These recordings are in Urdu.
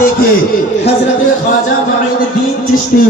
دیکھیں حضرت خواجہ معین الدین چشتی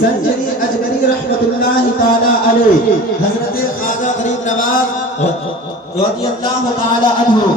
سنجری اجمری رحمت اللہ تعالی علیہ، حضرت خواجہ غریب نواز رضی اللہ تعالی عنہ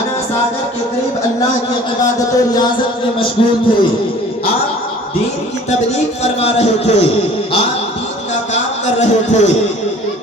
انا ساگر کے قریب اللہ کی عبادت و ریاضت میں مشغول تھے۔ آپ دین کی تبلیغ فرما رہے تھے، آپ دین کا کام کر رہے تھے۔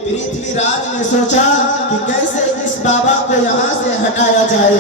پرتھوی راج نے سوچا کہ کیسے اس بابا کو یہاں سے ہٹایا جائے،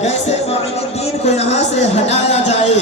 کیسے معین الدین کو یہاں سے ہٹایا جائے۔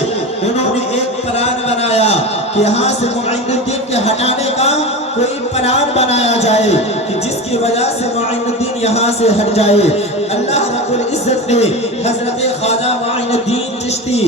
انہوں نے ایک پلان بنایا کہ یہاں سے معین الدین کے ہٹانے کا کوئی پلان بنایا جائے کہ جس کی وجہ سے معین الدین یہاں سے ہٹ جائے۔ اللہ رب العزت نے حضرت خواجہ معین الدین چشتی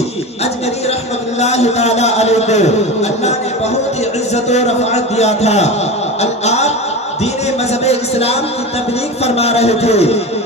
اجمری رحمت اللہ تعالی علیہ کو اللہ نے بہت ہی عزت و رفعت دیا تھا۔ آپ دین مذہب اسلام کی تبلیغ فرما رہے تھے،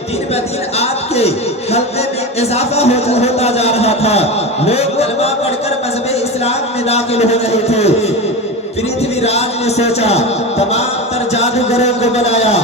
دن بدن آپ کے حلقے میں اضافہ ہوتا جا رہا تھا، لوگ کلمہ پڑھ کر مذہب اسلام میں داخل ہو رہے تھے۔ پرتھوی راج نے سوچا، تمام تر جادوگروں کو بلایا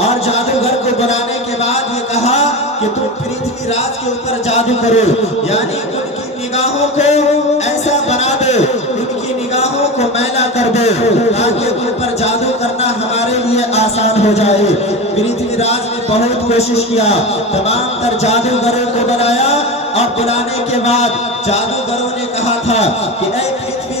اور جادوگر کو بلانے کے بعد یہ کہا کہ تم پرتھوی راج کے اوپر جادو کرو، یعنی ان کی نگاہوں کو ایسا بنا دو، ان کی نگاہوں کو میلا کر دو تاکہ ان پر جادو کرنا ہمارے لیے آسان ہو جائے۔ پرتھوی راج نے بہت کوشش کیا، تمام تر جادوگروں کو بلایا اور بلانے کے بعد جادوگروں نے کہا تھا کہ اے پرتھوی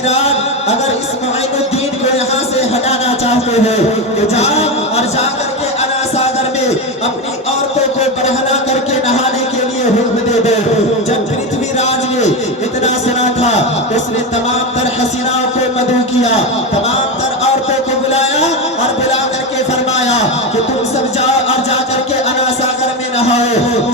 راج، اگر اس معین الدین کو یہاں سے ہٹانا چاہتے ہو تو جاؤ اور جا کر کے انا ساگر میں اپنی عورتوں کو برہنہ کر کے نہانے کے لیے حکم دے دو۔ جب پرتھوی راج نے اتنا سنا تھا اس نے تمام تر حسیناؤں کو مدعو کیا، تمام تر عورتوں کو بلایا اور بلا کر کے فرمایا کہ تم سب جاؤ اور جا کر کے انا ساگر میں نہاؤ۔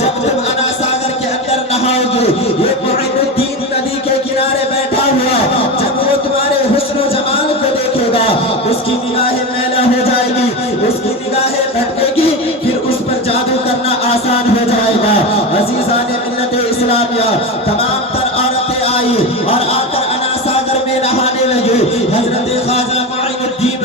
جب تم انا ساگر کے اندر نہاؤ گے، یہ معین الدین ندی کے کنارے بیٹھا ہوا جب وہ تمہارے حسن و جمال کو دیکھے گا اس کی نگاہیں میلا ہو جائے گی، اس کی نگاہیں بھٹکے گی، پھر اس پر جادو کرنا آسان ہو جائے گا۔ عزیزان ملت اسلامیہ، تمام تر عورتیں آئی اور آ کر انا ساگر میں نہانے لگے۔ حضرت خواجہ معین الدین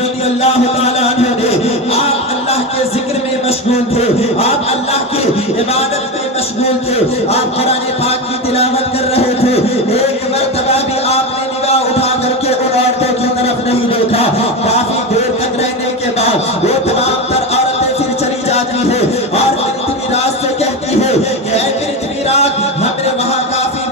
رضی اللہ تعالیٰ عنہ نے، آپ اللہ کے ذکر میں مشغول تھے، آپ اللہ کی عبادت میں مشغول تھے، آپ قرآن پاک کی تلاوت کر رہے تھے، ایک مرتبہ بھی آپ نے نگاہ اٹھا کر کے ان عورتوں کی طرف نہیں دیکھا۔ کافی دیر تک رہنے کے بعد وہ تمام تر عورتیں پھر چلی جاتی ہیں اور پرتھوی راج سے کہتی ہے کہ اے پرتھوی راج، ہم نے وہاں کافی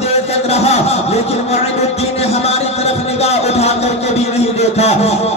دیر تک رہا لیکن معین الدین نے ہماری طرف نگاہ اٹھا کر کے بھی نہیں دیکھا۔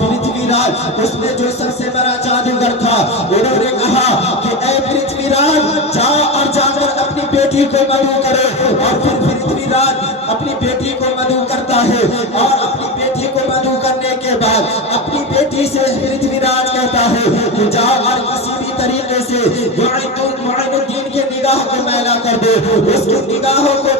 پرتھوی راج، اس میں جو سب سے بڑا جادوگر تھا، انہوں نے کہا کہ اے پرتھوی راج، جاؤ اور جا کر اپنی بیٹی کو مدعو کرو۔ اور پھر پرتھوی راج اپنی بیٹی کو مدعو کرتا ہے اور اپنی بیٹی کو مدعو کرنے کے بعد اپنی بیٹی سے پرتھوی راج کہتا ہے کہ جاؤ اور کسی بھی طریقے سے معین الدین کے نگاہ کو میلا کر دو، اس کی نگاہوں کو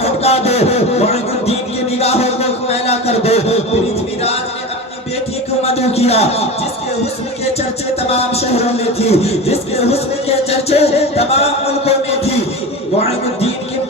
بھٹکا دو، معین الدین کی نگاہوں کو میلا کر دو۔ پرتھوی راج نے اپنی بیٹی کو مدعو کیا جس کے حسن کے چرچے تمام شہروں میں تھی، جس کے حسن کے چرچے تمام ملکوں میں تھی۔ معین الدین کی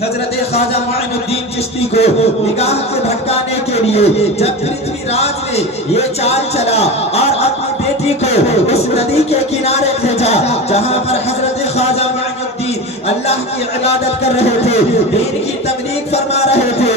حضرت خواجہ معین الدین چشتی کو نگاہ کے بھٹکانے کے لیے جب پرتھوی راج نے یہ چال چلا اور اپنی بیٹی کو اس ندی کے کنارے بھیجا جہاں پر حضرت خواجہ معین الدین اللہ کی عبادت کر رہے تھے، دین کی تبلیغ فرما رہے تھے،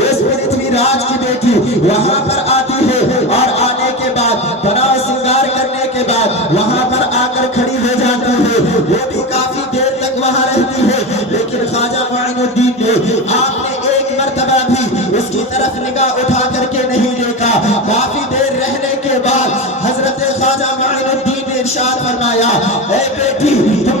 اس پرتھوی راج کی بیٹی وہاں پر آتی ہے اور آنے کے بعد بنا سنگار کرنے کے بعد وہاں پر آ کر کھڑی ہو جاتی ہے۔ وہ بھی کافی دیر تک وہاں رہتی ہے لیکن خواجہ معین الدین نے، آپ نے ایک مرتبہ بھی اس کی طرف نگاہ اٹھا کر کے نہیں دیکھا۔ کافی دیر رہنے کے بعد حضرت خواجہ معین الدین نے ارشاد فرمایا، اے بیٹی، تم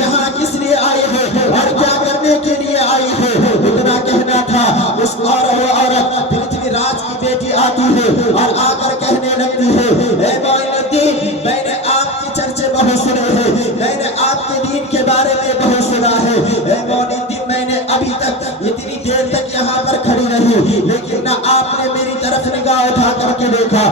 یہاں کس لیے آئی ہو اور کیا کرنے کے لیے آئی ہو؟ اتنا کہنا تھا، اس وہ عورت پرتھوی راج کی بیٹی آتی ہے اور آ کر کہنے لگتی ہے، اے معین الدین، میں نے آپ کی چرچے بہت سنے ہیں، میں نے آپ کے دین کے بارے میں بہت سنا ہے۔ اے معین الدین، میں نے ابھی تک اتنی دیر تک یہاں پر کھڑی رہی لیکن نہ آپ نے میری طرف نگاہ اٹھا کر کے دیکھا،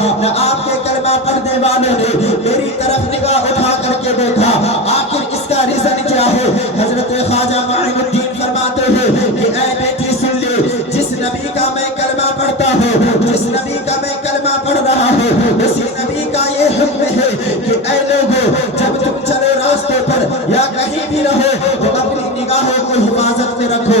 نہ آپ کے کلمہ پڑھنے والوں نے میری طرف نگاہ اٹھا کر کے دیکھا۔ آخر اس کا ریزن کیا ہے؟ حضرت خواجہ معین الدین فرماتے ہیں کہ اے بیٹی سن لے، جس نبی کا میں کلمہ پڑھتا ہوں، جس نبی کا میں کلمہ پڑھ رہا ہوں، اسی نبی کا یہ حکم ہے کہ اے لوگوں، جب تم چلو راستوں پر یا کہیں بھی رہو تو اپنی نگاہوں کو حفاظت میں رکھو۔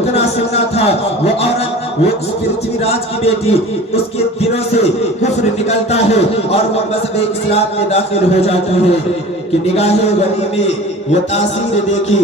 اتنا سننا تھا، وہ عورت وہ اس پرتھوی راج کی بیٹی اس کے دلوں سے کفر نکلتا ہے اور وہ مذہب اسلام میں داخل ہو جاتی ہے کہ نگاہ ولی میں وہ تاثیر دیکھی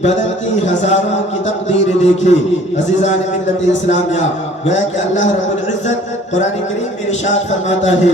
بدلتی ہزاروں کی تقدیر دیکھی عزیزان ملت اسلامیہ گویا کہ اللہ رب العزت قرآن کریم میں ارشاد فرماتا ہے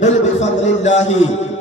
قل بفضل اللہ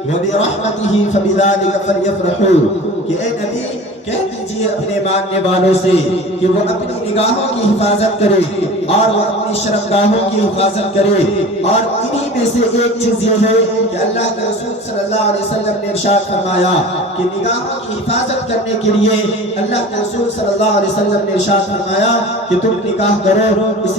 وبرحمتہ فبذلک فلیفرحوا کہ اے نبی کہہ دیجئے اپنے ماننے والوں سے کہ وہ اپنی نگاہوں کی حفاظت کرے اور وہ اپنی شرمگاہوں کی حفاظت کرے اور انہی میں سے ایک چیز یہ ہے کہ اللہ کے رسول صلی اللہ علیہ وسلم نے ارشاد فرمایا کہ نگاہوں کی حفاظت کرنے کے لیے اللہ کے رسول صلی اللہ علیہ وسلم نے ارشاد فرمایا کہ تم نکاح کرو اس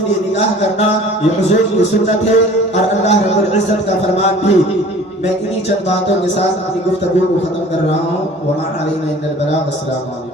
لیے نکاح کرنا یہ حضور کی سنت ہے اور اللہ رب العزت کا فرمان بھی میں انہی چند باتوں کے ساتھ اپنی گفتگو کو ختم کر رہا ہوں وما علینا الا البلاغ السلام علیکم